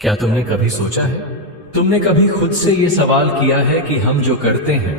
क्या तुमने कभी सोचा है, तुमने कभी खुद से ये सवाल किया है कि हम जो करते हैं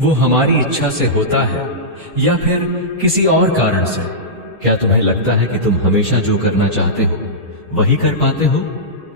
वो हमारी इच्छा से होता है या फिर किसी और कारण से? क्या तुम्हें लगता है कि तुम हमेशा जो करना चाहते हो वही कर पाते हो?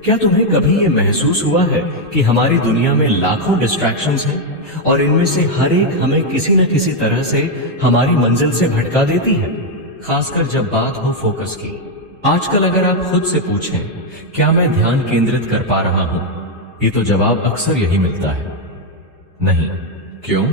क्या तुम्हें कभी ये महसूस हुआ है कि हमारी दुनिया में लाखों डिस्ट्रैक्शंस हैं और इनमें से हर एक हमें किसी न किसी तरह से हमारी मंजिल से भटका देती है, खासकर जब बात हो फोकस की। आजकल अगर आप खुद से पूछें, क्या मैं ध्यान केंद्रित कर पा रहा हूं, ये तो जवाब अक्सर यही मिलता है, नहीं। क्यों?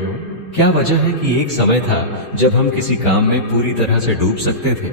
क्या वजह है कि एक समय था जब हम किसी काम में पूरी तरह से डूब सकते थे,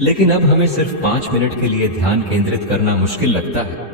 लेकिन अब हमें सिर्फ 5 मिनट के लिए ध्यान केंद्रित करना मुश्किल लगता है?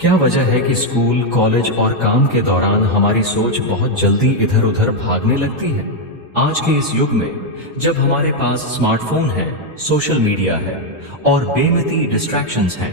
क्या वजह है कि स्कूल, कॉलेज और काम के दौरान हमारी सोच बहुत जल्दी इधर उधर भागने लगती है? आज के इस युग में जब हमारे पास स्मार्टफोन है, सोशल मीडिया है और बेमिती डिस्ट्रैक्शंस हैं,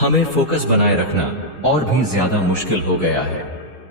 हमें फोकस बनाए रखना और भी ज्यादा मुश्किल हो गया है।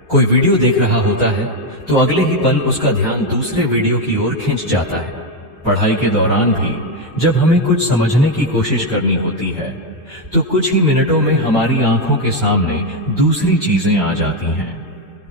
कोई वीडियो देख रहा होता है तो अगले ही पल उसका ध्यान दूसरे वीडियो की ओर खिंच जाता है। पढ़ाई के दौरान भी जब हमें कुछ समझने की कोशिश करनी होती है तो कुछ ही मिनटों में हमारी आंखों के सामने दूसरी चीजें आ जाती हैं।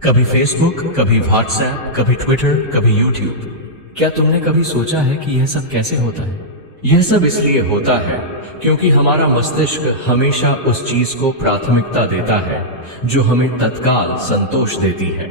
कभी फेसबुक, कभी व्हाट्सएप, कभी ट्विटर, कभी यूट्यूब। क्या तुमने कभी सोचा है कि यह सब कैसे होता है? यह सब इसलिए होता है क्योंकि हमारा मस्तिष्क हमेशा उस चीज को प्राथमिकता देता है जो हमें तत्काल संतोष देती है।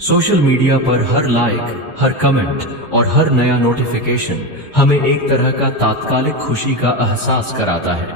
सोशल मीडिया पर हर लाइक, हर कमेंट और हर नया नोटिफिकेशन हमें एक तरह का तात्कालिक खुशी का एहसास कराता है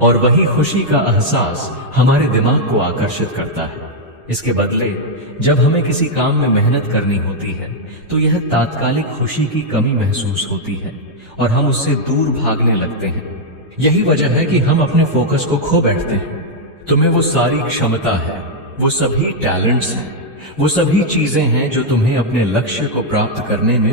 और वही खुशी का एहसास हमारे दिमाग को आकर्षित करता है। इसके बदले जब हमें किसी काम में मेहनत करनी होती है तो यह तात्कालिक खुशी की कमी महसूस होती है और हम उससे दूर भागने लगते हैं। यही वजह है कि हम अपने फोकस को खो बैठते हैं। तुम्हें वो सारी क्षमता है, वो सभी टैलेंट्स हैं, वो सभी चीजें हैं जो तुम्हें अपने लक्ष्य को प्राप्त करने में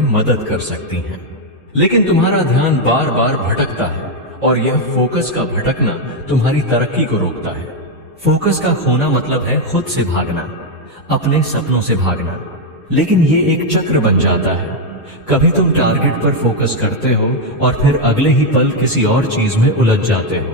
मदद कर सकती हैं, लेकिन तुम्हारा ध्यान बार बार भटकता है और यह फोकस का भटकना तुम्हारी तरक्की को रोकता है। फोकस का खोना मतलब है खुद से भागना, अपने सपनों से भागना, लेकिन ये एक चक्र बन जाता है। कभी तुम टारगेट पर फोकस करते हो और फिर अगले ही पल किसी और चीज में उलझ जाते हो।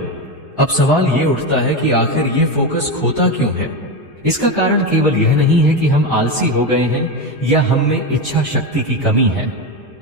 अब सवाल ये उठता है कि आखिर ये फोकस खोता क्यों है? इसका कारण केवल यह नहीं है कि हम आलसी हो गए हैं या हम में इच्छा शक्ति की कमी है।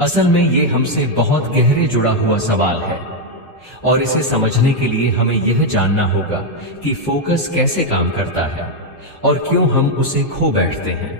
असल में ये हमसे बहुत गहरे जुड़ा हुआ सवाल है और इसे समझने के लिए हमें यह जानना होगा कि फोकस कैसे काम करता है और क्यों हम उसे खो बैठते हैं।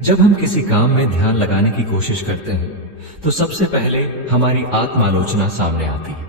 जब हम किसी काम में ध्यान लगाने की कोशिश करते हैं तो सबसे पहले हमारी आत्मालोचना सामने आती है।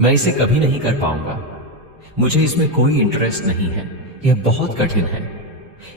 मैं इसे कभी नहीं कर पाऊंगा, मुझे इसमें कोई इंटरेस्ट नहीं है, यह बहुत कठिन है।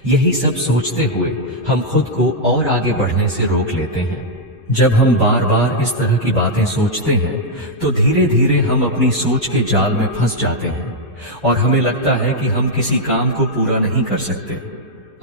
यही सब सोचते हुए हम खुद को और आगे बढ़ने से रोक लेते हैं। जब हम बार बार इस तरह की बातें सोचते हैं तो धीरे धीरे हम अपनी सोच के जाल में फंस जाते हैं और हमें लगता है कि हम किसी काम को पूरा नहीं कर सकते।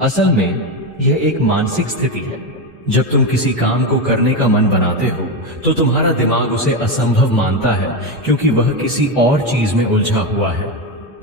असल में यह एक मानसिक स्थिति है। जब तुम किसी काम को करने का मन बनाते हो तो तुम्हारा दिमाग उसे असंभव मानता है क्योंकि वह किसी और चीज में उलझा हुआ है।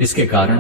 इसके कारण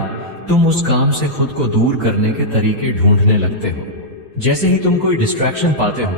तुम उस काम से खुद को दूर करने के तरीके ढूंढने लगते हो। जैसे ही तुम कोई डिस्ट्रैक्शन पाते हो,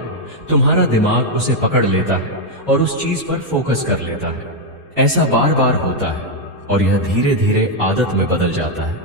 तुम्हारा दिमाग उसे पकड़ लेता है और उस चीज पर फोकस कर लेता है। ऐसा बार बार होता है और यह धीरे धीरे आदत में बदल जाता है।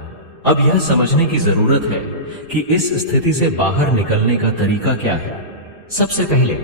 अब यह समझने की जरूरत है कि इस स्थिति से बाहर निकलने का तरीका क्या है। सबसे पहले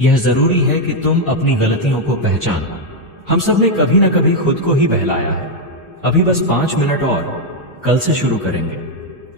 यह जरूरी है कि तुम अपनी गलतियों को पहचानो। हम सब ने कभी ना कभी खुद को ही बहलाया है। अभी बस 5 मिनट और, कल से शुरू करेंगे,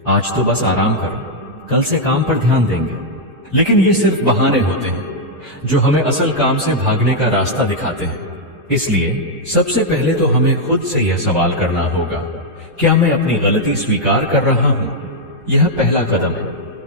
आज तो बस आराम करो, कल से काम पर ध्यान देंगे। लेकिन ये सिर्फ बहाने होते हैं जो हमें असल काम से भागने का रास्ता दिखाते हैं। इसलिए सबसे पहले तो हमें खुद से यह सवाल करना होगा, क्या मैं अपनी गलती स्वीकार कर रहा हूं? यह पहला कदम है।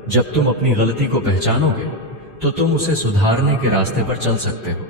जब तुम अपनी गलती को पहचानोगे तो तुम उसे सुधारने के रास्ते पर चल सकते हो।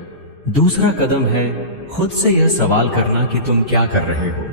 दूसरा कदम है खुद से यह सवाल करना कि तुम क्या कर रहे हो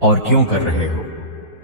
और क्यों कर रहे हो।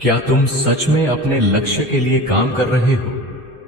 क्या तुम सच में अपने लक्ष्य के लिए काम कर रहे हो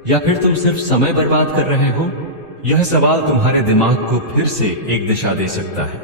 या फिर तुम सिर्फ समय बर्बाद कर रहे हो? यह सवाल तुम्हारे दिमाग को फिर से एक दिशा दे सकता है।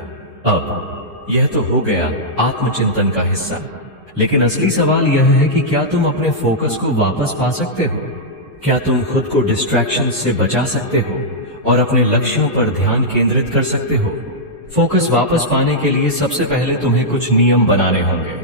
अब यह तो हो गया आत्मचिंतन का हिस्सा, लेकिन असली सवाल यह है कि क्या तुम अपने फोकस को वापस पा सकते हो? क्या तुम खुद को डिस्ट्रैक्शन से बचा सकते हो और अपने लक्ष्यों पर ध्यान केंद्रित कर सकते हो? फोकस वापस पाने के लिए सबसे पहले तुम्हें कुछ नियम बनाने होंगे।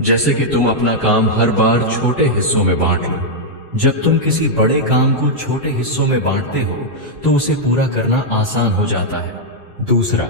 जैसे कि तुम अपना काम हर बार छोटे हिस्सों में बांट लो। जब तुम किसी बड़े काम को छोटे हिस्सों में बांटते हो तो उसे पूरा करना आसान हो जाता है। दूसरा,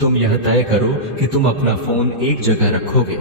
तुम यह तय करो कि तुम अपना फोन एक जगह रखोगे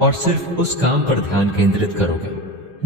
और सिर्फ उस काम पर ध्यान केंद्रित करोगे।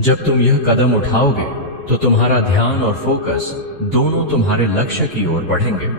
जब तुम यह कदम उठाओगे तो तुम्हारा ध्यान और फोकस दोनों तुम्हारे लक्ष्य की ओर बढ़ेंगे।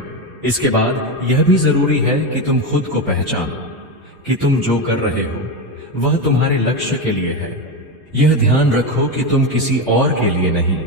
इसके बाद यह भी जरूरी है कि तुम खुद को पहचानो कि तुम जो कर रहे हो वह तुम्हारे लक्ष्य के लिए है। यह ध्यान रखो कि तुम किसी और के लिए नहीं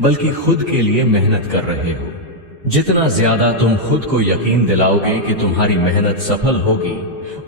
बल्कि खुद के लिए मेहनत कर रहे हो। जितना ज्यादा तुम खुद को यकीन दिलाओगे कि तुम्हारी मेहनत सफल होगी,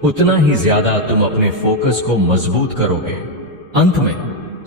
उतना ही ज्यादा तुम अपने फोकस को मजबूत करोगे। अंत में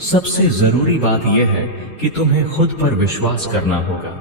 सबसे जरूरी बात यह है कि तुम्हें खुद पर विश्वास करना होगा।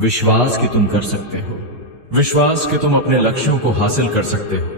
विश्वास कि तुम कर सकते हो, विश्वास कि तुम अपने लक्ष्यों को हासिल कर सकते हो।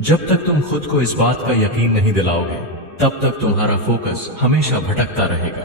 जब तक तुम खुद को इस बात का यकीन नहीं दिलाओगे, तब तक तुम्हारा फोकस हमेशा भटकता रहेगा।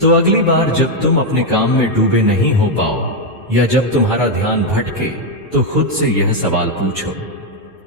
तो अगली बार जब तुम अपने काम में डूबे नहीं हो पाओ या जब तुम्हारा ध्यान भटके, तो खुद से यह सवाल पूछो,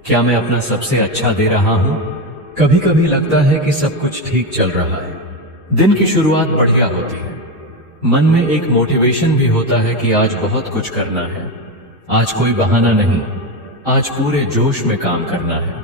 क्या मैं अपना सबसे अच्छा दे रहा हूं? कभी कभी लगता है कि सब कुछ ठीक चल रहा है, दिन की शुरुआत बढ़िया होती है, मन में एक मोटिवेशन भी होता है कि आज बहुत कुछ करना है, आज कोई बहाना नहीं, आज पूरे जोश में काम करना है।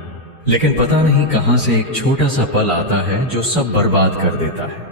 लेकिन पता नहीं कहां से एक छोटा सा पल आता है जो सब बर्बाद कर देता है।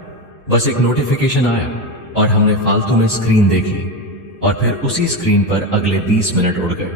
बस एक नोटिफिकेशन आया और हमने फालतू में स्क्रीन देखी और फिर उसी स्क्रीन पर अगले 20 मिनट उड़ गए।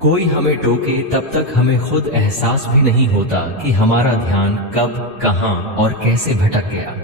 कोई हमें टोके तब तक हमें खुद एहसास भी नहीं होता कि हमारा ध्यान कब, कहां और कैसे भटक गया।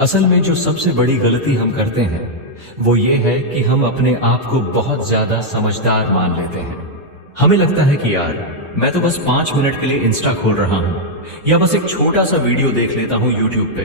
असल में जो सबसे बड़ी गलती हम करते हैं वो ये है कि हम अपने आप को बहुत ज्यादा समझदार मान लेते हैं। हमें लगता है कि यार मैं तो बस 5 मिनट के लिए इंस्टा खोल रहा हूं या बस एक छोटा सा वीडियो देख लेता हूं यूट्यूब पे,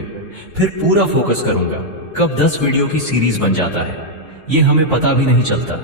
फिर पूरा फोकस करूंगा। कब 10 वीडियो की सीरीज बन जाता है ये हमें पता भी नहीं चलता।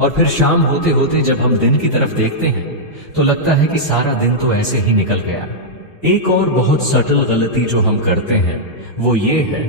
और फिर शाम होते होते जब हम दिन की तरफ देखते हैं तो लगता है कि सारा दिन तो ऐसे ही निकल गया। एक और बहुत सटल गलती जो हम करते हैं वो ये है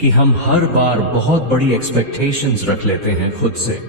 कि हम हर बार बहुत बड़ी एक्सपेक्टेशंस रख लेते हैं खुद से।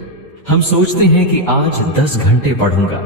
हम सोचते हैं कि आज 10 घंटे पढ़ूंगा,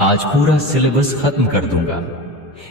आज पूरा सिलेबस खत्म कर दूंगा,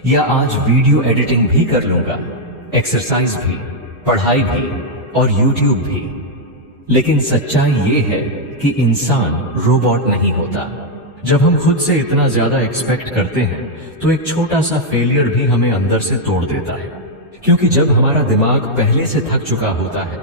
या आज वीडियो एडिटिंग भी कर लूंगा, एक्सरसाइज भी, पढ़ाई भी और यूट्यूब भी। लेकिन सच्चाई ये है कि इंसान रोबोट नहीं होता। जब हम खुद से इतना ज्यादा एक्सपेक्ट करते हैं तो एक छोटा सा फेलियर भी हमें अंदर से तोड़ देता है। क्योंकि जब हमारा दिमाग पहले से थक चुका होता है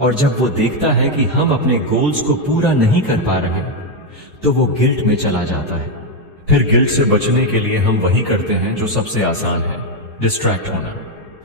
और जब वो देखता है कि हम अपने गोल्स को पूरा नहीं कर पा रहे, तो वो गिल्ट में चला जाता है। फिर गिल्ट से बचने के लिए हम वही करते हैं जो सबसे आसान है, डिस्ट्रैक्ट होना।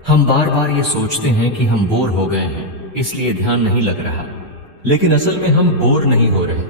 हम बार बार ये सोचते हैं कि हम बोर हो गए हैं इसलिए ध्यान नहीं लग रहा, लेकिन असल में हम बोर नहीं हो रहे,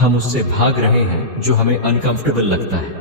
हम उससे भाग रहे हैं जो हमें अनकंफर्टेबल लगता है।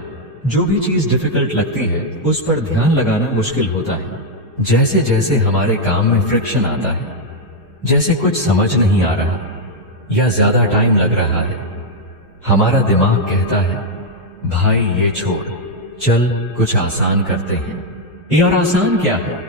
जो भी चीज डिफिकल्ट लगती है उस पर ध्यान लगाना मुश्किल होता है। जैसे जैसे हमारे काम में फ्रिक्शन आता है, जैसे कुछ समझ नहीं आ रहा या ज्यादा टाइम लग रहा है, हमारा दिमाग कहता है भाई ये छोड़, चल कुछ आसान करते हैं। यार आसान क्या है?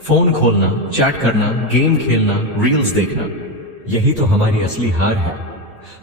फोन खोलना, चैट करना, गेम खेलना, रील्स देखना, यही तो हमारी असली हार है।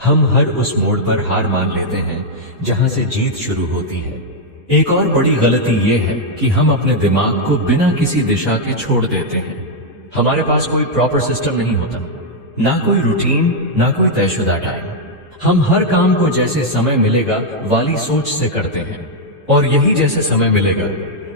हम हर उस मोड़ पर हार मान लेते हैं जहां से जीत शुरू होती है। एक और बड़ी गलती यह है कि हम अपने दिमाग को बिना किसी दिशा के छोड़ देते हैं। हमारे पास कोई प्रॉपर सिस्टम नहीं होता, ना कोई रूटीन, ना कोई तयशुदा टाइम। हम हर काम को जैसे समय मिलेगा वाली सोच से करते हैं, और यही जैसे समय मिलेगा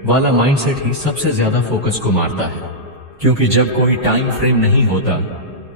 वाला माइंडसेट ही सबसे ज्यादा फोकस को मारता है। क्योंकि जब कोई टाइम फ्रेम नहीं होता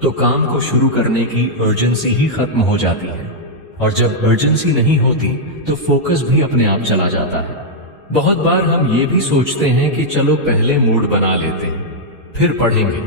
तो काम को शुरू करने की अर्जेंसी ही खत्म हो जाती है, और जब अर्जेंसी नहीं होती तो फोकस भी अपने आप चला जाता है। बहुत बार हम ये भी सोचते हैं कि चलो पहले मूड बना लेते हैं, फिर पढ़ेंगे,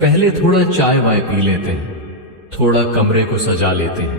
पहले थोड़ा चाय वाय पी लेते हैं, थोड़ा कमरे को सजा लेते हैं,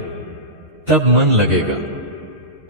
तब मन लगेगा।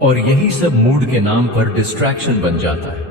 और यही सब मूड के नाम पर डिस्ट्रैक्शन बन जाता है,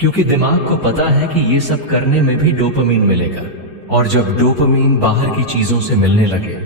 क्योंकि दिमाग को पता है कि ये सब करने में भी डोपामीन मिलेगा, और जब डोपामीन बाहर की चीजों से मिलने लगे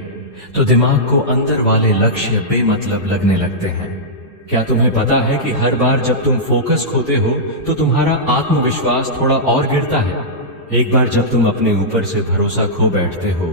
तो दिमाग को अंदर वाले लक्ष्य बेमतलब लगने लगते हैं। क्या तुम्हें पता है कि हर बार जब तुम फोकस खोते हो तो तुम्हारा आत्मविश्वास थोड़ा और गिरता है? एक बार जब तुम अपने ऊपर से भरोसा खो बैठते हो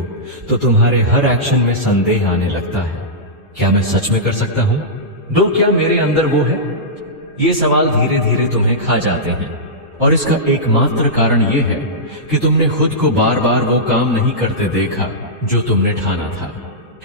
तो तुम्हारे हर एक्शन में संदेह आने लगता है, क्या मैं सच में कर सकता हूं? क्या मेरे अंदर वो है? ये सवाल धीरे धीरे तुम्हें खा जाते हैं। और इसका एकमात्र कारण यह है कि तुमने खुद को बार बार वो काम नहीं करते देखा जो तुमने ठाना था।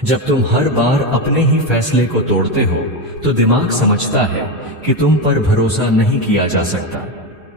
जब तुम हर बार अपने ही फैसले को तोड़ते हो तो दिमाग समझता है कि तुम पर भरोसा नहीं किया जा सकता।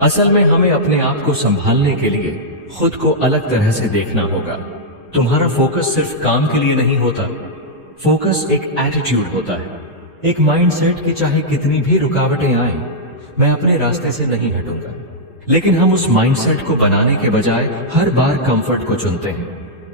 असल में हमें अपने आप को संभालने के लिए खुद को अलग तरह से देखना होगा। तुम्हारा फोकस सिर्फ काम के लिए नहीं होता, फोकस एक एटीट्यूड होता है, एक माइंडसेट कि चाहे कितनी भी रुकावटें आए मैं अपने रास्ते से नहीं हटूंगा। लेकिन हम उस माइंडसेट को बनाने के बजाय हर बार कंफर्ट को चुनते हैं,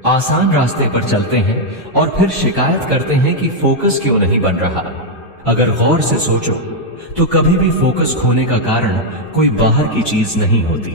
आसान रास्ते पर चलते हैं और फिर शिकायत करते हैं कि फोकस क्यों नहीं बन रहा। अगर गौर से सोचो तो कभी भी फोकस खोने का कारण कोई बाहर की चीज नहीं होती,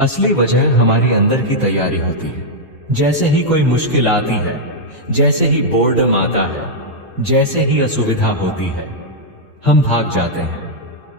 असली वजह हमारी अंदर की तैयारी होती है। जैसे ही कोई मुश्किल आती है, जैसे ही बोर्डम आता है, जैसे ही असुविधा होती है, हम भाग जाते हैं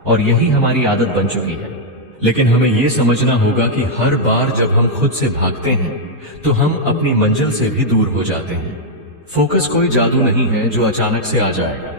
और यही हमारी आदत बन चुकी है। लेकिन हमें यह समझना होगा कि हर बार जब हम खुद से भागते हैं तो हम अपनी मंजिल से भी दूर हो जाते हैं। फोकस कोई जादू नहीं है जो अचानक से आ जाएगा,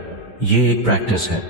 ये एक प्रैक्टिस है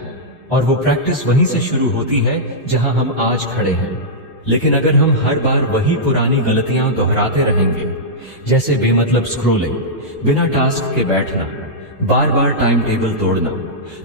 और वो प्रैक्टिस वहीं से शुरू होती है जहां हम आज खड़े हैं। लेकिन अगर हम हर बार वही पुरानी गलतियां दोहराते रहेंगे, जैसे बेमतलब स्क्रोलिंग, बिना टास्क के बैठना, बार बार टाइम टेबल तोड़ना,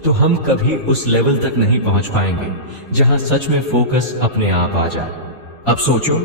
तो हम कभी उस लेवल तक नहीं पहुंच पाएंगे जहां सच में फोकस अपने आप आ जाए। अब सोचो,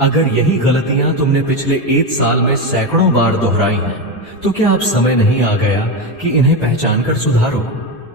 अगर यही गलतियां तुमने पिछले 1 साल में सैकड़ों बार दोहराई हैं, तो क्या अब समय नहीं आ गया कि इन्हें पहचान कर सुधारो?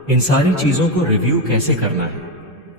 इन सारी चीजों को रिव्यू कैसे करना है,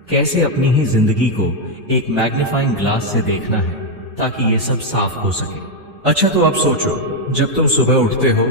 कैसे अपनी ही जिंदगी को एक मैग्नीफाइंग ग्लास से देखना है ताकि ये सब साफ हो सके। अच्छा, तो आप सोचो, जब तुम सुबह उठते हो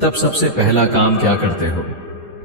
तब सबसे पहला काम क्या करते हो?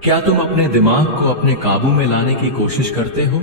क्या तुम अपने दिमाग को अपने काबू में लाने की कोशिश करते हो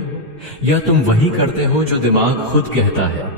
या तुम वही करते हो जो दिमाग खुद कहता है?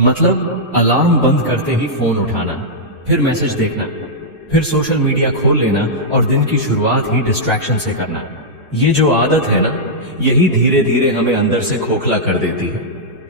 मतलब अलार्म बंद करते ही फोन उठाना, फिर मैसेज देखना, फिर सोशल मीडिया खोल लेना और दिन की शुरुआत ही डिस्ट्रैक्शन से करना। ये जो आदत है ना, यही धीरे धीरे हमें अंदर से खोखला कर देती है।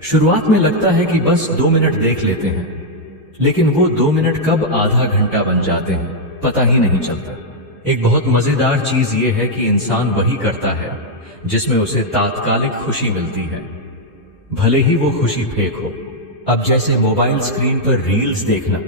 शुरुआत में लगता है कि बस 2 मिनट देख लेते हैं, लेकिन वो 2 मिनट कब आधा घंटा बन जाते हैं पता ही नहीं चलता। एक बहुत मजेदार चीज ये है कि इंसान वही करता है जिसमें उसे तात्कालिक खुशी मिलती है, भले ही वो खुशी फेक हो। अब जैसे मोबाइल स्क्रीन पर रील्स देखना,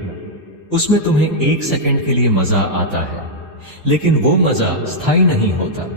उसमें तुम्हें 1 सेकंड के लिए मजा आता है, लेकिन वो मजा स्थायी नहीं होता।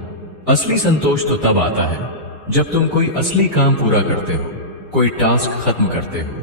असली संतोष तो तब आता है जब तुम कोई असली काम पूरा करते हो, कोई टास्क खत्म करते हो,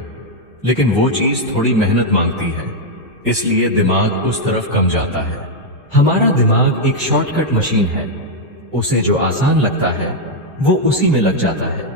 लेकिन वो चीज थोड़ी मेहनत मांगती है, इसलिए दिमाग उस तरफ कम जाता है। हमारा दिमाग एक शॉर्टकट मशीन है, उसे जो आसान लगता है वो उसी में लग जाता है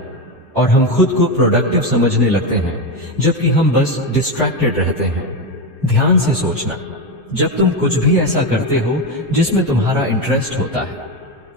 और हम खुद को प्रोडक्टिव समझने लगते हैं, जबकि हम बस डिस्ट्रैक्टेड रहते हैं। ध्यान से सोचना, जब तुम कुछ भी ऐसा करते हो जिसमें तुम्हारा इंटरेस्ट होता है,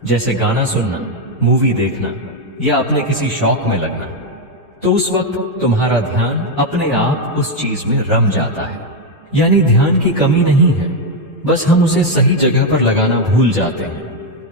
जैसे गाना सुनना, मूवी देखना या अपने किसी शौक में लगना, तो उस वक्त तुम्हारा ध्यान अपने आप उस चीज में रम जाता है। यानी ध्यान की कमी नहीं है, बस हम उसे सही जगह पर लगाना भूल जाते हैं।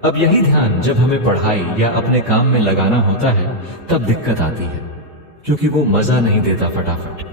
अब यही ध्यान जब हमें पढ़ाई या अपने काम में लगाना होता है तब दिक्कत आती है, क्योंकि वो मजा नहीं देता फटाफट।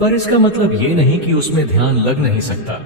पर इसका मतलब ये नहीं कि उसमें ध्यान लग नहीं सकता,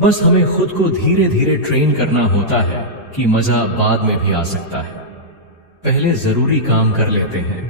बस हमें खुद को धीरे धीरे ट्रेन करना होता है कि मजा बाद में भी आ सकता है। पहले जरूरी काम कर लेते हैं,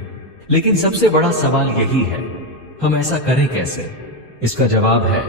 लेकिन सबसे बड़ा सवाल यही है, हम ऐसा करें कैसे? इसका जवाब है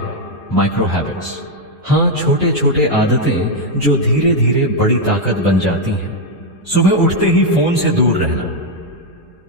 माइक्रो हैबिट्स। हाँ, छोटे छोटे आदतें जो धीरे धीरे बड़ी ताकत बन जाती हैं। सुबह उठते ही फोन से दूर रहना।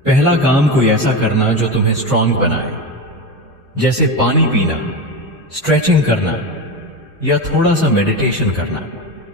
पहला काम कोई ऐसा करना जो तुम्हें स्ट्रांग बनाए, जैसे पानी पीना, स्ट्रेचिंग करना या थोड़ा सा मेडिटेशन करना।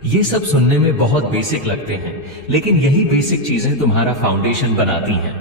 ये सब सुनने में बहुत बेसिक लगते हैं, लेकिन यही बेसिक चीजें तुम्हारा फाउंडेशन बनाती हैं।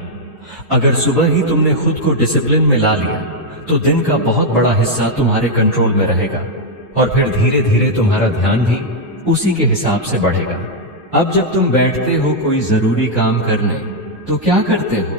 अगर सुबह ही तुमने खुद को डिसिप्लिन में ला लिया तो दिन का बहुत बड़ा हिस्सा तुम्हारे कंट्रोल में रहेगा और फिर धीरे धीरे तुम्हारा ध्यान भी उसी के हिसाब से बढ़ेगा। अब जब तुम बैठते हो कोई जरूरी काम करने, तो क्या करते हो?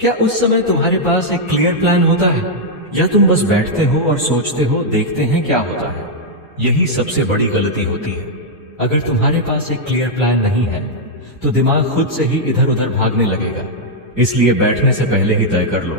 क्या उस समय तुम्हारे पास एक क्लियर प्लान होता है या तुम बस बैठते हो और सोचते हो, देखते हैं क्या होता है? यही सबसे बड़ी गलती होती है। अगर तुम्हारे पास एक क्लियर प्लान नहीं है तो दिमाग खुद से ही इधर उधर भागने लगेगा। इसलिए बैठने से पहले ही तय कर लो,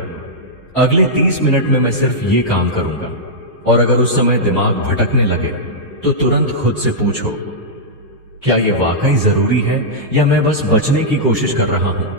अगले 30 मिनट में मैं सिर्फ ये काम करूंगा। और अगर उस समय दिमाग भटकने लगे तो तुरंत खुद से पूछो, क्या ये वाकई जरूरी है या मैं बस बचने की कोशिश कर रहा हूं?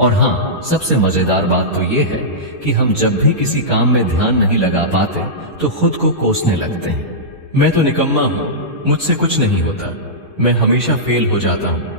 और हाँ, सबसे मजेदार बात तो ये है कि हम जब भी किसी काम में ध्यान नहीं लगा पाते तो खुद को कोसने लगते हैं। मैं तो निकम्मा हूं, मुझसे कुछ नहीं होता, मैं हमेशा फेल हो जाता हूं।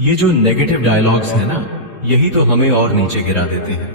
ये जो नेगेटिव डायलॉग्स है ना, यही तो हमें और नीचे गिरा देते हैं।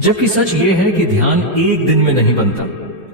जबकि सच ये है कि ध्यान एक दिन में नहीं बनता,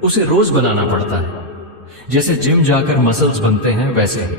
उसे रोज बनाना पड़ता है। जैसे जिम जाकर मसल्स बनते हैं, वैसे ही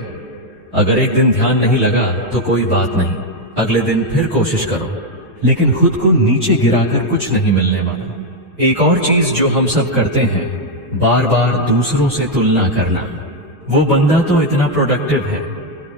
अगर एक दिन ध्यान नहीं लगा तो कोई बात नहीं, अगले दिन फिर कोशिश करो, लेकिन खुद को नीचे गिराकर कुछ नहीं मिलने वाला। एक और चीज जो हम सब करते हैं, बार बार दूसरों से तुलना करना। वो बंदा तो इतना प्रोडक्टिव है,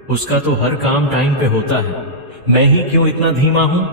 उसका तो हर काम टाइम पे होता है, मैं ही क्यों इतना धीमा हूं?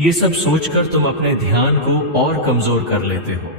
ये सब सोचकर तुम अपने ध्यान को और कमजोर कर लेते हो।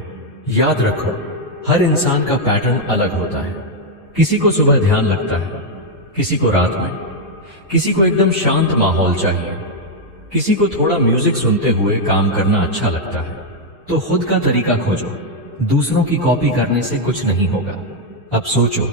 याद रखो, हर इंसान का पैटर्न अलग होता है। किसी को सुबह ध्यान लगता है, किसी को रात में, किसी को एकदम शांत माहौल चाहिए, किसी को थोड़ा म्यूजिक सुनते हुए काम करना अच्छा लगता है। तो खुद का तरीका खोजो, दूसरों की कॉपी करने से कुछ नहीं होगा। अब सोचो,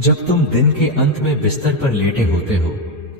जब तुम दिन के अंत में बिस्तर पर लेटे होते हो,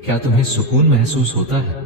क्या तुम्हें सुकून महसूस होता है,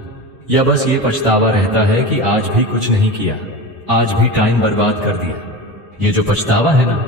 या बस ये पछतावा रहता है कि आज भी कुछ नहीं किया, आज भी टाइम बर्बाद कर दिया? ये जो पछतावा है ना,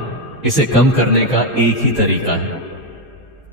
इसे कम करने का एक ही तरीका है,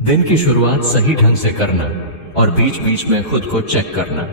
दिन की शुरुआत सही ढंग से करना और बीच बीच में खुद को चेक करना।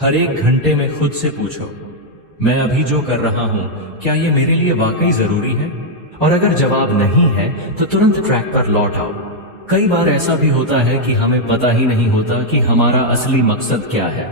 हर एक घंटे में खुद से पूछो, मैं अभी जो कर रहा हूं, क्या ये मेरे लिए वाकई जरूरी है? और अगर जवाब नहीं है तो तुरंत ट्रैक पर लौट आओ। कई बार ऐसा भी होता है कि हमें पता ही नहीं होता कि हमारा असली मकसद क्या है।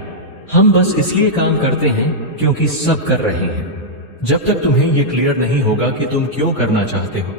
हम बस इसलिए काम करते हैं क्योंकि सब कर रहे हैं। जब तक तुम्हें यह क्लियर नहीं होगा कि तुम क्यों करना चाहते हो,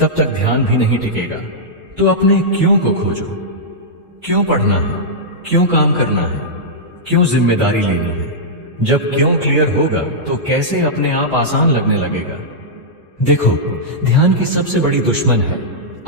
तब तक ध्यान भी नहीं टिकेगा। तो अपने क्यों को खोजो। क्यों पढ़ना है, क्यों काम करना है, क्यों जिम्मेदारी लेनी है। जब क्यों क्लियर होगा तो कैसे अपने आप आसान लगने लगेगा। देखो, ध्यान की सबसे बड़ी दुश्मन है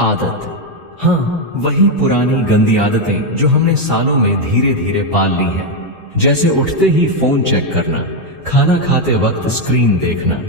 आदत। हाँ, वही पुरानी गंदी आदतें जो हमने सालों में धीरे धीरे पाल ली हैं। जैसे उठते ही फोन चेक करना, खाना खाते वक्त स्क्रीन देखना,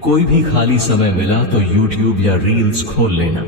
कोई भी खाली समय मिला तो यूट्यूब या रील्स खोल लेना।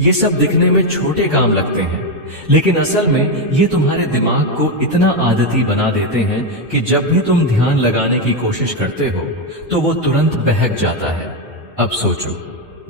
ये सब दिखने में छोटे काम लगते हैं, लेकिन असल में ये तुम्हारे दिमाग को इतना आदती बना देते हैं कि जब भी तुम ध्यान लगाने की कोशिश करते हो तो वो तुरंत बहक जाता है। अब सोचो,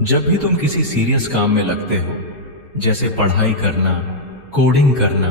जब भी तुम किसी सीरियस काम में लगते हो, जैसे पढ़ाई करना, कोडिंग करना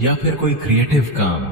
या फिर कोई क्रिएटिव काम,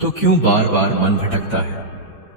तो क्यों बार बार मन भटकता है?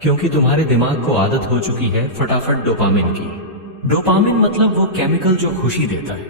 क्योंकि तुम्हारे दिमाग को आदत हो चुकी है फटाफट डोपामिन की। डोपामिन मतलब वो केमिकल जो खुशी देता है,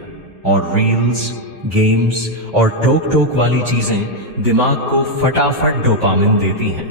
और रील्स, गेम्स और टोक टोक वाली चीजें दिमाग को फटाफट डोपामिन देती हैं।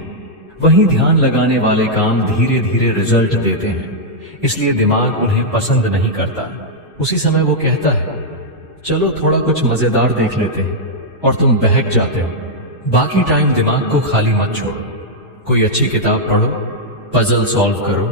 वहीं ध्यान लगाने वाले काम धीरे धीरे रिजल्ट देते हैं, इसलिए दिमाग उन्हें पसंद नहीं करता। उसी समय वो कहता है, चलो थोड़ा कुछ मजेदार देख लेते हैं, और तुम बहक जाते हो। बाकी टाइम दिमाग को खाली मत छोड़ो। कोई अच्छी किताब पढ़ो, पजल सॉल्व करो,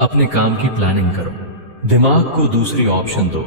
अपने काम की प्लानिंग करो। दिमाग को दूसरी ऑप्शन दो,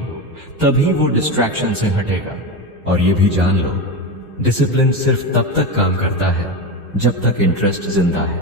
तभी वो डिस्ट्रैक्शन से हटेगा। और ये भी जान लो, डिसिप्लिन सिर्फ तब तक काम करता है जब तक इंटरेस्ट जिंदा है।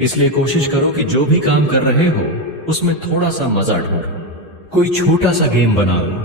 इसलिए कोशिश करो कि जो भी काम कर रहे हो उसमें थोड़ा सा मजा ढूंढो। कोई छोटा सा गेम बना लो,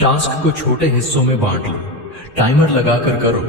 टास्क को छोटे हिस्सों में बांट लो, टाइमर लगाकर करो।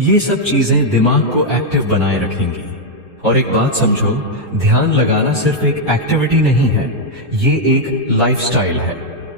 ये सब चीजें दिमाग को एक्टिव बनाए रखेंगी। और एक बात समझो, ध्यान लगाना सिर्फ एक एक्टिविटी नहीं है, ये एक लाइफस्टाइल है।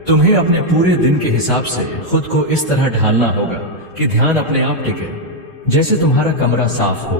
तुम्हें अपने पूरे दिन के हिसाब से खुद को इस तरह ढालना होगा कि ध्यान अपने आप टिके। जैसे तुम्हारा कमरा साफ हो,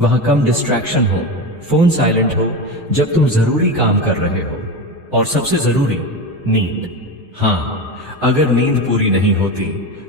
वहां कम डिस्ट्रैक्शन हो, फोन साइलेंट हो जब तुम जरूरी काम कर रहे हो, और सबसे जरूरी नींद। हाँ, अगर नींद पूरी नहीं होती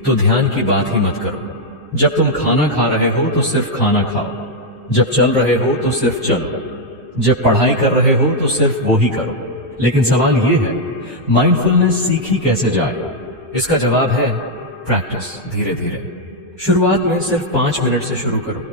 तो ध्यान की बात ही मत करो। जब तुम खाना खा रहे हो तो सिर्फ खाना खाओ, जब चल रहे हो तो सिर्फ चलो, जब पढ़ाई कर रहे हो तो सिर्फ वो ही करो। लेकिन सवाल ये है, माइंडफुलनेस सीखी कैसे जाए? इसका जवाब है प्रैक्टिस। धीरे धीरे शुरुआत में सिर्फ 5 मिनट से शुरू करो।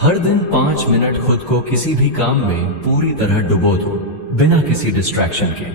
हर दिन 5 मिनट खुद को किसी भी काम में पूरी तरह डुबो दो, बिना किसी डिस्ट्रैक्शन के।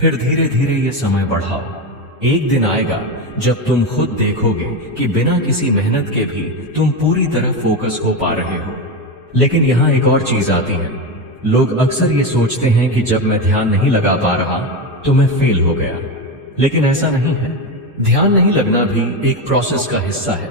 फिर धीरे धीरे ये समय बढ़ाओ। एक दिन आएगा जब तुम खुद देखोगे कि बिना किसी मेहनत के भी तुम पूरी तरह फोकस हो पा रहे हो। लेकिन यहाँ एक और चीज आती है। लोग अक्सर ये सोचते हैं कि जब मैं ध्यान नहीं लगा पा रहा तो मैं फेल हो गया, लेकिन ऐसा नहीं है। ध्यान नहीं लगना भी एक प्रोसेस का हिस्सा है।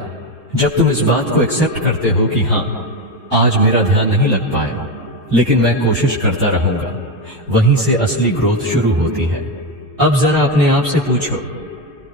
जब तुम इस बात को एक्सेप्ट करते हो कि हाँ, आज मेरा ध्यान नहीं लग पाया, लेकिन मैं कोशिश करता रहूंगा। वहीं से असली ग्रोथ शुरू होती है। अब जरा अपने आप से पूछो,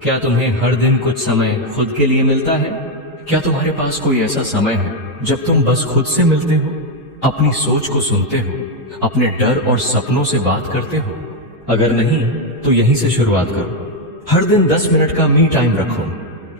क्या तुम्हें हर दिन कुछ समय खुद के लिए मिलता है? क्या तुम्हारे पास कोई ऐसा समय है जब तुम बस खुद से मिलते हो, अपनी सोच को सुनते हो, अपने डर और सपनों से बात करते हो? अगर नहीं तो यहीं से शुरुआत करो। हर दिन 10 मिनट का मी टाइम रखो।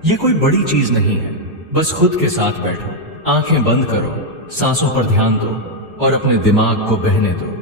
ये कोई बड़ी चीज नहीं है, बस खुद के साथ बैठो, आंखें बंद करो, सांसों पर ध्यान दो और अपने दिमाग को बहने दो।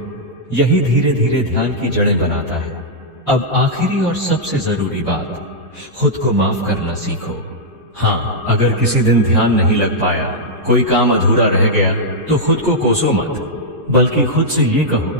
यही धीरे धीरे ध्यान की जड़ें बनाता है। अब आखिरी और सबसे जरूरी बात, खुद को माफ करना सीखो। हाँ, अगर किसी दिन ध्यान नहीं लग पाया, कोई काम अधूरा रह गया, तो खुद को कोसो मत, बल्कि खुद से ये कहो,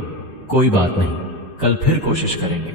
कोई बात नहीं, कल फिर कोशिश करेंगे।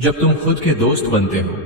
जब तुम खुद के दोस्त बनते हो,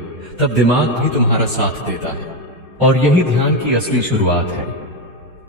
तब दिमाग भी तुम्हारा साथ देता है। और यही ध्यान की असली शुरुआत है,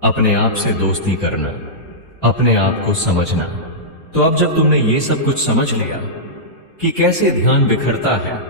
अपने आप से दोस्ती करना, अपने आप को समझना। तो अब जब तुमने ये सब कुछ समझ लिया कि कैसे ध्यान बिखरता है,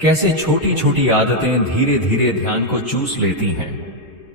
कैसे छोटी छोटी आदतें धीरे धीरे ध्यान को चूस लेती हैं,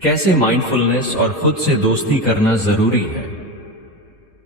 कैसे माइंडफुलनेस और खुद से दोस्ती करना जरूरी है,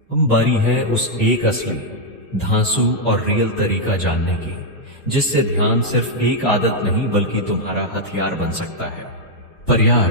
अब बारी है उस एक असली, धांसू और रियल तरीका जानने की, जिससे ध्यान सिर्फ एक आदत नहीं बल्कि तुम्हारा हथियार बन सकता है। पर यार,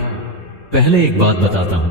पहले एक बात बताता हूं,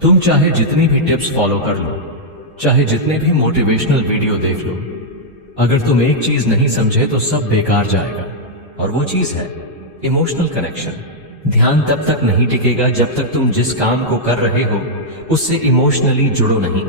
तुम चाहे जितनी भी टिप्स फॉलो कर लो, चाहे जितने भी मोटिवेशनल वीडियो देख लो, अगर तुम एक चीज नहीं समझे तो सब बेकार जाएगा। और वो चीज है इमोशनल कनेक्शन। ध्यान तब तक नहीं टिकेगा जब तक तुम जिस काम को कर रहे हो उससे इमोशनली जुड़ो नहीं।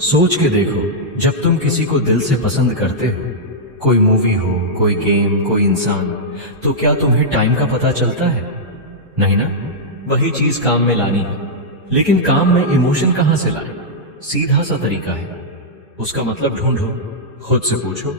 सोच के देखो, जब तुम किसी को दिल से पसंद करते हो, कोई मूवी हो, कोई गेम, कोई इंसान, तो क्या तुम्हें टाइम का पता चलता है? नहीं ना? वही चीज काम में लानी है। लेकिन काम में इमोशन कहां से लाए? सीधा सा तरीका है, उसका मतलब ढूंढो, खुद से पूछो,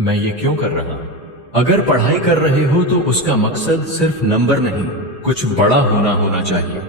मैं ये क्यों कर रहा हूं? अगर पढ़ाई कर रहे हो तो उसका मकसद सिर्फ नंबर नहीं, कुछ बड़ा होना चाहिए।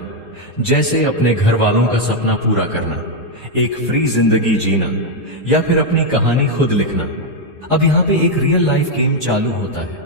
जैसे अपने घर वालों का सपना पूरा करना, एक फ्री जिंदगी जीना, या फिर अपनी कहानी खुद लिखना। अब यहाँ पे एक रियल लाइफ गेम चालू होता है।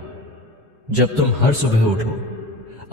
जब तुम हर सुबह उठो,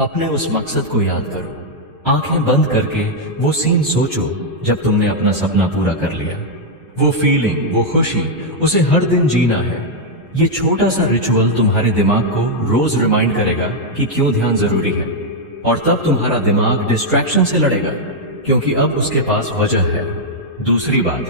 अपने उस मकसद को याद करो, आंखें बंद करके वो सीन सोचो जब तुमने अपना सपना पूरा कर लिया। वो फीलिंग, वो खुशी, उसे हर दिन जीना है। ये छोटा सा रिचुअल तुम्हारे दिमाग को रोज रिमाइंड करेगा कि क्यों ध्यान जरूरी है। और तब तुम्हारा दिमाग डिस्ट्रैक्शन से लड़ेगा, क्योंकि अब उसके पास वजह है। दूसरी बात,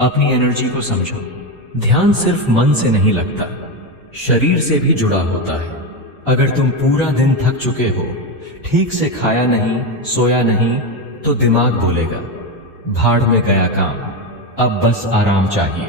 अपनी एनर्जी को समझो। ध्यान सिर्फ मन से नहीं लगता, शरीर से भी जुड़ा होता है। अगर तुम पूरा दिन थक चुके हो, ठीक से खाया नहीं, सोया नहीं, तो दिमाग बोलेगा, भाड़ में गया काम, अब बस आराम चाहिए।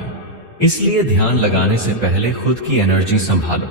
इसलिए ध्यान लगाने से पहले खुद की एनर्जी संभालो।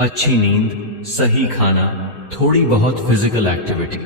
अच्छी नींद, सही खाना, थोड़ी बहुत फिजिकल एक्टिविटी,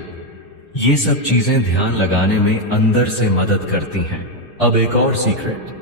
ये सब चीजें ध्यान लगाने में अंदर से मदद करती हैं। अब एक और सीक्रेट,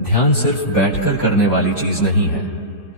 ध्यान सिर्फ बैठकर करने वाली चीज नहीं है।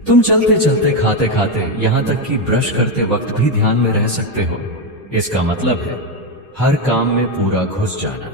तुम चलते चलते, खाते खाते, यहां तक कि ब्रश करते वक्त भी ध्यान में रह सकते हो। इसका मतलब है हर काम में पूरा घुस जाना।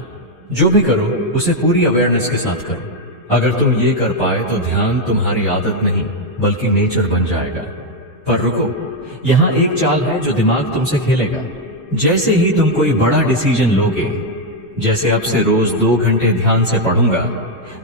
जो भी करो उसे पूरी अवेयरनेस के साथ करो। अगर तुम ये कर पाए तो ध्यान तुम्हारी आदत नहीं बल्कि नेचर बन जाएगा। पर रुको, यहाँ एक चाल है जो दिमाग तुमसे खेलेगा। जैसे ही तुम कोई बड़ा डिसीजन लोगे, जैसे अब से रोज 2 घंटे ध्यान से पढ़ूंगा,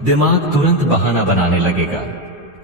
दिमाग तुरंत बहाना बनाने लगेगा।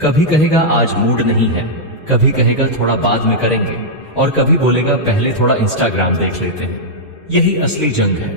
कभी कहेगा आज मूड नहीं है, कभी कहेगा थोड़ा बाद में करेंगे, और कभी बोलेगा पहले थोड़ा इंस्टाग्राम देख लेते हैं। यही असली जंग है।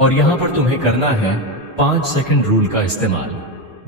और यहां पर तुम्हें करना है 5 सेकंड रूल का इस्तेमाल।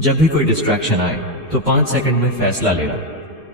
जब भी कोई डिस्ट्रैक्शन आए तो 5 सेकंड में फैसला लेना,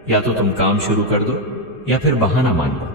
या तो तुम काम शुरू कर दो या फिर बहाना मान लो।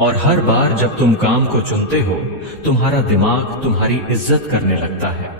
और हर बार जब तुम काम को चुनते हो, तुम्हारा दिमाग तुम्हारी इज्जत करने लगता है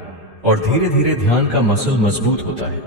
और धीरे धीरे ध्यान का मसल मजबूत होता है।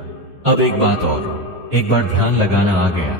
अब एक बात और, एक बार ध्यान लगाना आ गया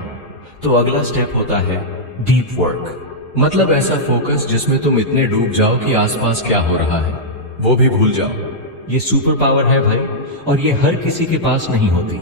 तो अगला स्टेप होता है डीप वर्क। मतलब ऐसा फोकस जिसमें तुम इतने डूब जाओ कि आसपास क्या हो रहा है वो भी भूल जाओ। ये सुपर पावर है भाई, और ये हर किसी के पास नहीं होती,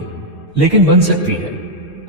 लेकिन बन सकती है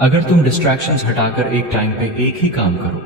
अगर तुम डिस्ट्रैक्शंस हटाकर एक टाइम पे एक ही काम करो।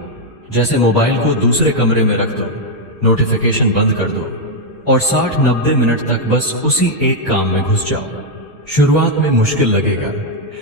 जैसे मोबाइल को दूसरे कमरे में रख दो, नोटिफिकेशन बंद कर दो और 60-90 मिनट तक बस उसी एक काम में घुस जाओ। शुरुआत में मुश्किल लगेगा,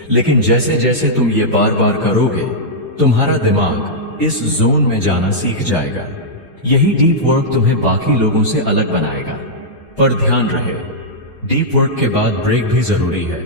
लेकिन जैसे जैसे तुम ये बार बार करोगे, तुम्हारा दिमाग इस जोन में जाना सीख जाएगा। यही डीप वर्क तुम्हें बाकी लोगों से अलग बनाएगा। पर ध्यान रहे, डीप वर्क के बाद ब्रेक भी जरूरी है।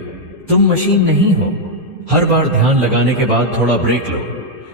तुम मशीन नहीं हो। हर बार ध्यान लगाने के बाद थोड़ा ब्रेक लो।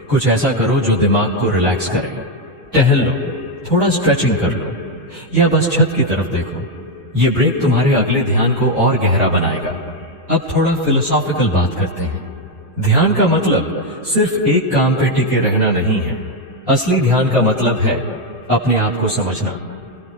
कुछ ऐसा करो जो दिमाग को रिलैक्स करे। टहल लो, थोड़ा स्ट्रेचिंग कर लो, या बस छत की तरफ देखो। ये ब्रेक तुम्हारे अगले ध्यान को और गहरा बनाएगा। अब थोड़ा फिलोसॉफिकल बात करते हैं। ध्यान का मतलब सिर्फ एक काम पे टिके रहना नहीं है। असली ध्यान का मतलब है अपने आप को समझना।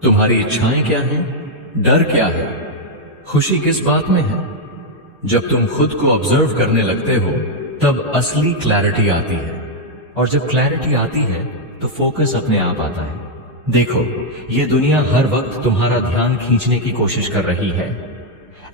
तुम्हारी इच्छाएं क्या हैं? डर क्या है? खुशी किस बात में है? जब तुम खुद को ऑब्जर्व करने लगते हो तब असली क्लैरिटी आती है, और जब क्लैरिटी आती है तो फोकस अपने आप आता है। देखो, ये दुनिया हर वक्त तुम्हारा ध्यान खींचने की कोशिश कर रही है।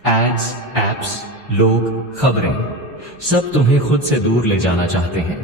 एड्स, एप्स, लोग, खबरें, सब तुम्हें खुद से दूर ले जाना चाहते हैं।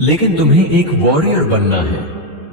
लेकिन तुम्हें एक वॉरियर बनना है,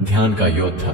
ध्यान का योद्धा।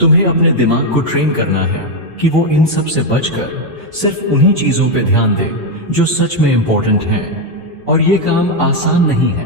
तुम्हें अपने दिमाग को ट्रेन करना है कि वो इन सब से बचकर सिर्फ उन्हीं चीजों पे ध्यान दे जो सच में इंपॉर्टेंट हैं। और ये काम आसान नहीं है,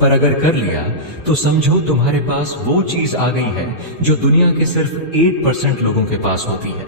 पर अगर कर लिया तो समझो तुम्हारे पास वो चीज आ गई है जो दुनिया के सिर्फ 8% लोगों के पास होती है,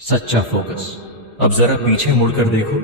सच्चा फोकस। अब जरा पीछे मुड़कर देखो,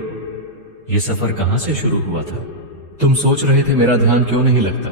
ये सफर कहां से शुरू हुआ था? तुम सोच रहे थे मेरा ध्यान क्यों नहीं लगता,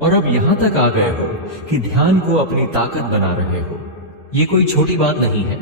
और अब यहां तक आ गए हो कि ध्यान को अपनी ताकत बना रहे हो। ये कोई छोटी बात नहीं है,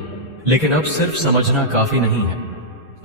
लेकिन अब सिर्फ समझना काफी नहीं है,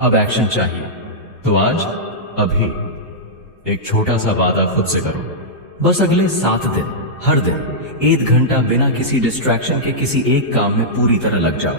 अब एक्शन चाहिए। तो आज, अभी एक छोटा सा वादा खुद से करो। बस अगले 7 दिन, हर दिन 1 घंटा बिना किसी डिस्ट्रैक्शन के किसी एक काम में पूरी तरह लग जाओ।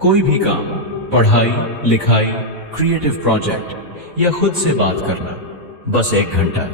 कोई भी काम, पढ़ाई, लिखाई, क्रिएटिव प्रोजेक्ट या खुद से बात करना, बस 1 घंटा,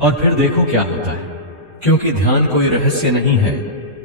और फिर देखो क्या होता है। क्योंकि ध्यान कोई रहस्य नहीं है,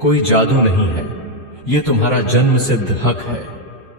कोई जादू नहीं है, ये तुम्हारा जन्म सिद्ध हक है।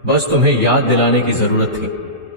बस तुम्हें याद दिलाने की जरूरत थी।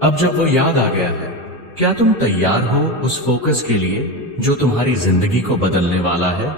अब जब वो याद आ गया है, क्या तुम तैयार हो उस फोकस के लिए जो तुम्हारी जिंदगी को बदलने वाला है?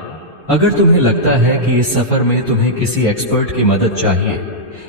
अगर तुम्हें लगता है कि इस सफर में तुम्हें किसी एक्सपर्ट की मदद चाहिए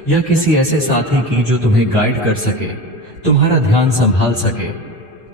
या किसी ऐसे साथी की जो तुम्हें गाइड कर सके, तुम्हारा ध्यान संभाल सके,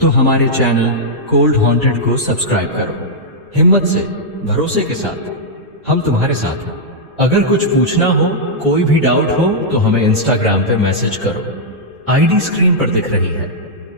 तो हमारे चैनल कोल्ड हॉन्टेड को सब्सक्राइब करो। हिम्मत से, भरोसे के साथ हम तुम्हारे साथ हैं। अगर कुछ पूछना हो, कोई भी डाउट हो, तो हमें इंस्टाग्राम पे मैसेज करो। आईडी स्क्रीन पर दिख रही है,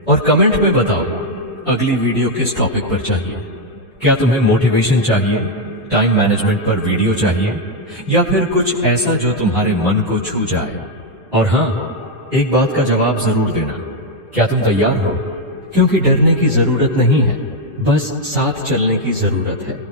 और कमेंट में बताओ अगली वीडियो किस टॉपिक पर चाहिए। क्या तुम्हें मोटिवेशन चाहिए, टाइम मैनेजमेंट पर वीडियो चाहिए, या फिर कुछ ऐसा जो तुम्हारे मन को छू जाए? और हाँ, एक बात का जवाब जरूर देना, क्या तुम तैयार हो? क्योंकि डरने की जरूरत नहीं है, बस साथ चलने की जरूरत है।